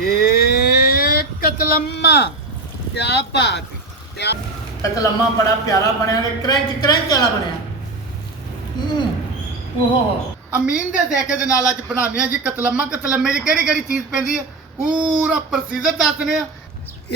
ये कतलम्मा क्या बात क्या कतलम्मा बड़ा प्यारा बनया ते क्रंच क्रंच वाला बनया। ओहो अमीन दे ज़ायके दे नाल अज बनाने जी कतलम्मा। कतलम्मे च केड़ी केड़ी चीज़ पैंदी है पूरा प्रोसीजर दसने।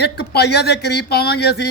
एक पाइया दे करीब पावांगे असी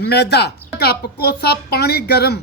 मैदा, कप कोसा पानी गर्म,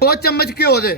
2 चम्मच घ्यो दे,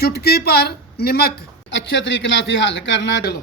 चुटकी भर नमक। अच्छे तरीके नाल असी हल करना। चलो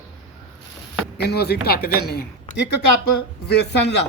इनू असी ढक देने। 1 कप बेसन का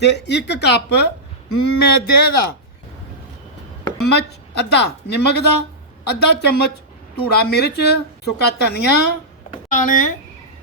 ते 1 कप मैदे का, चम्मच अद्धा नमक का, अद्धा चम्मच धूड़ा मिर्च, सुक्का धनिया, दाने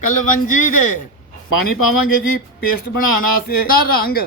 कलवंजी दे। पानी पावांगे जी पेस्ट बनाने वास्ते, रंग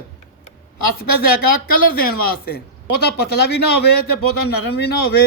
हस पे जायका कलर देने वास्ते। बहुता पतला भी ना होवे ते बहुता नरम भी ना होवे।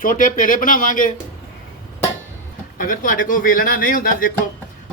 छोटे पेड़े बनावांगे। अगर तुहाडे कोल वेलना नहीं होंदा देखो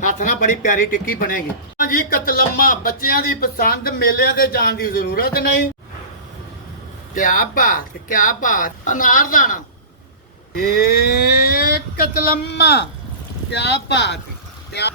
हथ नाल बड़ी प्यारी टिक्की बनेगी जी। कतलम्मा बच्चों की पसंद, मेले से जाने की जरूरत नहीं। क्या बात क्या बात। अनारदाना ये कतलम्मा क्या बात क्या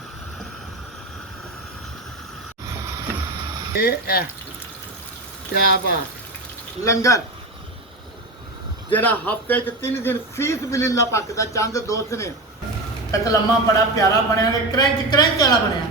क्या बात। लंगर जरा हफ्ते 3 दिन फीस बिलिल्ला पकता। चंद दोस्त ने कतलम्मा बड़ा प्यारा बनया ते क्रंच क्रंच वाला बनया।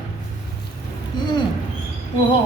ओहो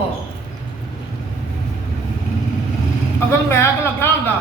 अगर मैक लगा होंदा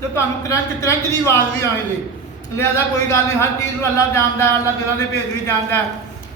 तो तुहानू क्रंच क्रंच की आवाज़ भी आनी थी। लिहाजा कोई गल नहीं, हर चीज़ अल्लाह जानता है, अल्लाह दिलों के भेद भी जानता है।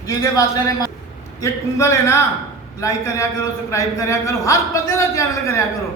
जिहदे वास्ते एक कुंगल है ना, लाइक करया करो, सबसक्राइब करया करो, हर बंदे का चैनल करया करो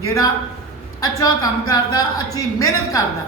जिहड़ा अच्छा काम करदा, अच्छी मेहनत करदा।